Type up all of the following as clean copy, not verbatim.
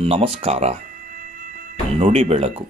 ನಮಸ್ಕಾರ. ನುಡಿ ಬೆಳಕು.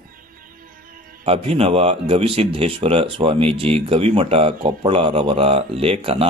ಅಭಿನವ ಗವಿಸಿದ್ದೇಶ್ವರ ಸ್ವಾಮೀಜಿ ಗವಿಮಠ ಕೊಪ್ಪಳರವರ ಲೇಖನ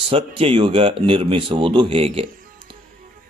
ಸತ್ಯಯುಗ ನಿರ್ಮಿಸುವುದು ಹೇಗೆ.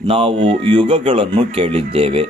ನಾವು ಯುಗಗಳನ್ನು ಕೇಳಿದ್ದೇವೆ.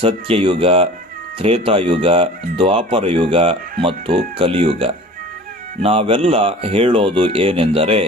ಸತ್ಯಯುಗ, ತ್ರೇತಾಯುಗ, ದ್ವಾಪರಯುಗ ಮತ್ತು ಕಲಿಯುಗ. ನಾವೆಲ್ಲ ಹೇಳೋದು ಏನೆಂದರೆ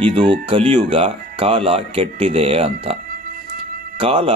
ಇದು ಕಲಿಯುಗ, ಕಾಲ ಕೆಟ್ಟಿದೆ ಅಂತ. ಕಾಲ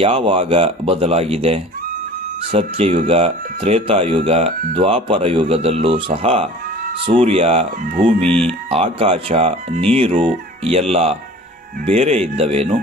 ಯಾವಾಗ ಬದಲಾಗಿದೆ? ಸತ್ಯಯುಗ, ತ್ರೇತಾಯುಗ, ದ್ವಾಪರಯುಗದಲ್ಲೂ ಸಹ ಸೂರ್ಯ, ಭೂಮಿ, ಆಕಾಶ, ನೀರು ಎಲ್ಲ ಬೇರೆ ಇದ್ದವೇನು?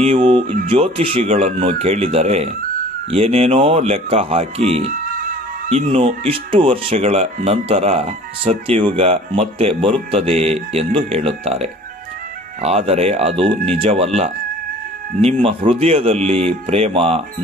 ನೀವು ಜ್ಯೋತಿಷಿಗಳನ್ನು ಕೇಳಿದರೆ ಏನೇನೋ ಲೆಕ್ಕ ಹಾಕಿ ಇನ್ನು ಇಷ್ಟು ವರ್ಷಗಳ ನಂತರ ಸತ್ಯಯುಗ ಮತ್ತೆ ಬರುತ್ತದೆ ಎಂದು ಹೇಳುತ್ತಾರೆ. ಆದರೆ ಅದು ನಿಜವಲ್ಲ. ನಿಮ್ಮ ಹೃದಯದಲ್ಲಿ ಪ್ರೇಮ,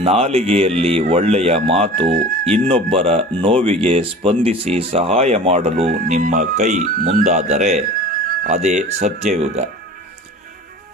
ನಾಲಿಗೆಯಲ್ಲಿ ಒಳ್ಳೆಯ ಮಾತು, ಇನ್ನೊಬ್ಬರ ನೋವಿಗೆ ಸ್ಪಂದಿಸಿ ಸಹಾಯ ಮಾಡಲು ನಿಮ್ಮ ಕೈ ಮುಂದಾದರೆ ಅದೇ ಸತ್ಯಯುಗ.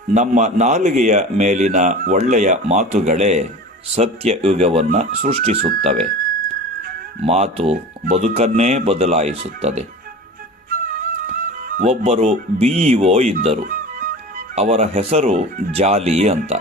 ನಮ್ಮ ನಾಲಿಗೆಯ ಮೇಲಿನ ಒಳ್ಳೆಯ ಮಾತುಗಳೇ ಸತ್ಯಯುಗವನ್ನು ಸೃಷ್ಟಿಸುತ್ತವೆ. ಮಾತು ಬದುಕನ್ನೇ ಬದಲಾಯಿಸುತ್ತದೆ. ಒಬ್ಬರು BEO ಇದ್ದರು. ಅವರ ಹೆಸರು ಜಾಲಿ ಅಂತ.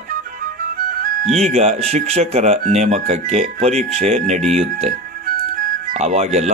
ಈಗ ಶಿಕ್ಷಕರ ನೇಮಕಕ್ಕೆ ಪರೀಕ್ಷೆ ನಡೆಯುತ್ತೆ. ಅವಾಗೆಲ್ಲ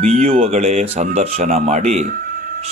BEOಗಳೇ ಸಂದರ್ಶನ ಮಾಡಿ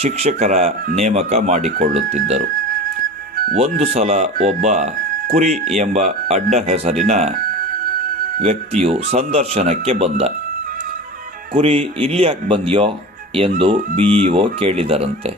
ಶಿಕ್ಷಕರ ನೇಮಕ ಮಾಡಿಕೊಳ್ಳುತ್ತಿದ್ದರು. ಒಂದು ಸಲ ಒಬ್ಬ ಕುರಿ ಎಂಬ ಅಡ್ಡ ಹೆಸರಿನ ವ್ಯಕ್ತಿಯು ಸಂದರ್ಶನಕ್ಕೆ ಬಂದ. ಕುರಿ ಇಲ್ಯಾಕೆ ಬಂದ್ಯೋ ಎಂದು BEO ಕೇಳಿದರಂತೆ.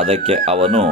ಅದಕ್ಕೆ ಅವನು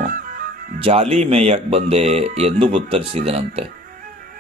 ಜಾಲಿ ಮೇಯಕ್ಕೆ ಬಂದೆ ಎಂದು ಉತ್ತರಿಸಿದನಂತೆ.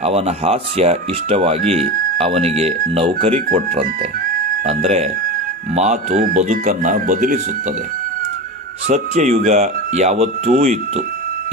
ಅವನ ಹಾಸ್ಯ ಇಷ್ಟವಾಗಿ ಅವನಿಗೆ ನೌಕರಿ ಕೊಟ್ರಂತೆ. ಅಂದರೆ ಮಾತು ಬದುಕನ್ನು ಬದಲಿಸುತ್ತದೆ. ಸತ್ಯಯುಗ ಯಾವತ್ತೂ ಇತ್ತು,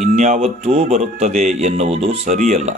ಇನ್ಯಾವತ್ತೂ ಬರುತ್ತದೆ ಎನ್ನುವುದು ಸರಿಯಲ್ಲ.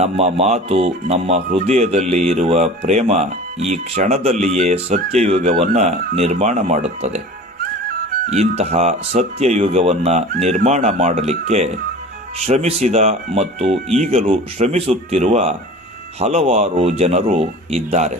ನಮ್ಮ ಮಾತು, ನಮ್ಮ ಹೃದಯದಲ್ಲಿ ಇರುವ ಪ್ರೇಮ ಈ ಕ್ಷಣದಲ್ಲಿಯೇ ಸತ್ಯಯುಗವನ್ನು ನಿರ್ಮಾಣ ಮಾಡುತ್ತದೆ. ಇಂತಹ ಸತ್ಯಯುಗವನ್ನು ನಿರ್ಮಾಣ ಮಾಡಲಿಕ್ಕೆ ಶ್ರಮಿಸಿದ ಮತ್ತು ಈಗಲೂ ಶ್ರಮಿಸುತ್ತಿರುವ ಹಲವಾರು ಜನರು ಇದ್ದಾರೆ.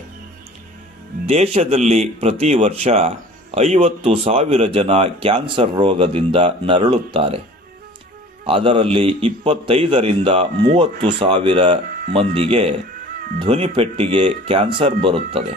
ದೇಶದಲ್ಲಿ ಪ್ರತಿ ವರ್ಷ 50,000 ಜನ ಕ್ಯಾನ್ಸರ್ ರೋಗದಿಂದ ನರಳುತ್ತಾರೆ. ಅದರಲ್ಲಿ 25,000 ರಿಂದ 30,000 ಮಂದಿಗೆ ಧ್ವನಿಪೆಟ್ಟಿಗೆ ಕ್ಯಾನ್ಸರ್ ಬರುತ್ತದೆ.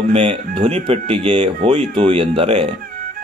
ಒಮ್ಮೆ ಧ್ವನಿಪೆಟ್ಟಿಗೆ ಹೋಯಿತು ಎಂದರೆ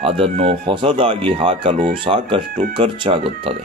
ಅದನ್ನು ಹೊಸದಾಗಿ ಹಾಕಲು ಸಾಕಷ್ಟು ಖರ್ಚಾಗುತ್ತದೆ.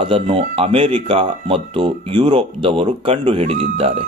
ಅದನ್ನು ಅಮೆರಿಕ ಮತ್ತು ಯುರೋಪ್ದವರು ಕಂಡುಹಿಡಿದಿದ್ದಾರೆ.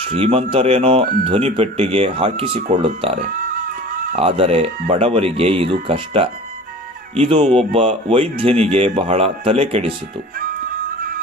ಶ್ರೀಮಂತರೇನೋ ಧ್ವನಿಪೆಟ್ಟಿಗೆ ಹಾಕಿಸಿಕೊಳ್ಳುತ್ತಾರೆ. ಆದರೆ ಬಡವರಿಗೆ ಇದು ಕಷ್ಟ. ಇದು ಒಬ್ಬ ವೈದ್ಯನಿಗೆ ಬಹಳ ತಲೆಕೆಡಿಸಿತು.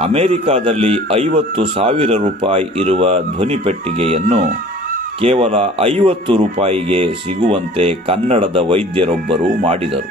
ಅಮೆರಿಕಾದಲ್ಲಿ 50,000 ರೂಪಾಯಿ ಇರುವ ಧ್ವನಿಪೆಟ್ಟಿಗೆಯನ್ನು ಕೇವಲ 50 ರೂಪಾಯಿಗೆ ಸಿಗುವಂತೆ ಕನ್ನಡದ ವೈದ್ಯರೊಬ್ಬರು ಮಾಡಿದರು.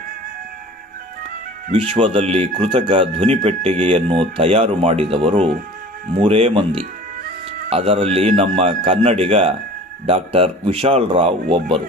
ವಿಶ್ವದಲ್ಲಿ ಕೃತಕ ಧ್ವನಿಪೆಟ್ಟಿಗೆಯನ್ನು ತಯಾರು ಮಾಡಿದವರು 3 ಮಂದಿ. ಅದರಲ್ಲಿ ನಮ್ಮ ಕನ್ನಡಿಗ ಡಾಕ್ಟರ್ ವಿಶಾಲ್ ರಾವ್ ಒಬ್ಬರು.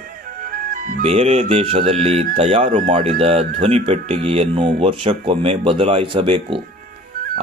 ಬೇರೆ ದೇಶದಲ್ಲಿ ತಯಾರು ಮಾಡಿದ ಧ್ವನಿಪೆಟ್ಟಿಗೆಯನ್ನು ವರ್ಷಕ್ಕೊಮ್ಮೆ ಬದಲಾಯಿಸಬೇಕು.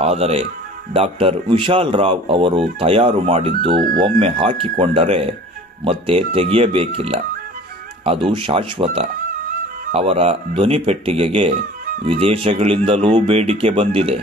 ಆದರೆ ಡಾಕ್ಟರ್ ವಿಶಾಲ್ ರಾವ್ ಅವರು ತಯಾರು ಮಾಡಿದ್ದು ಒಮ್ಮೆ ಹಾಕಿಕೊಂಡರೆ ಮತ್ತೆ ತೆಗೆಯಬೇಕಿಲ್ಲ. ಅದು ಶಾಶ್ವತ. ಅವರ ಧ್ವನಿಪೆಟ್ಟಿಗೆಗೆ ವಿದೇಶಗಳಿಂದಲೂ ಬೇಡಿಕೆ ಬಂದಿದೆ.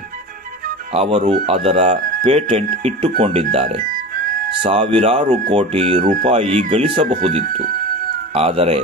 ಅವರು ಅದರ ಪೇಟೆಂಟ್ ಇಟ್ಟುಕೊಂಡಿದ್ದಾರೆ. ಸಾವಿರಾರು ಕೋಟಿ ರೂಪಾಯಿ ಗಳಿಸಬಹುದಿತ್ತು. ಆದರೆ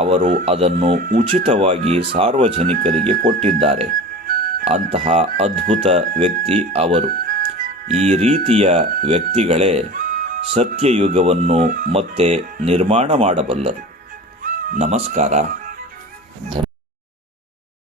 ಅವರು ಅದನ್ನು ಉಚಿತವಾಗಿ ಸಾರ್ವಜನಿಕರಿಗೆ ಕೊಟ್ಟಿದ್ದಾರೆ. ಅಂತಹ ಅದ್ಭುತ ವ್ಯಕ್ತಿ ಅವರು. ಈ ರೀತಿಯ ವ್ಯಕ್ತಿಗಳೇ ಸತ್ಯಯುಗವನ್ನು ಮತ್ತೆ ನಿರ್ಮಾಣ ಮಾಡಬಲ್ಲರು. ನಮಸ್ಕಾರ.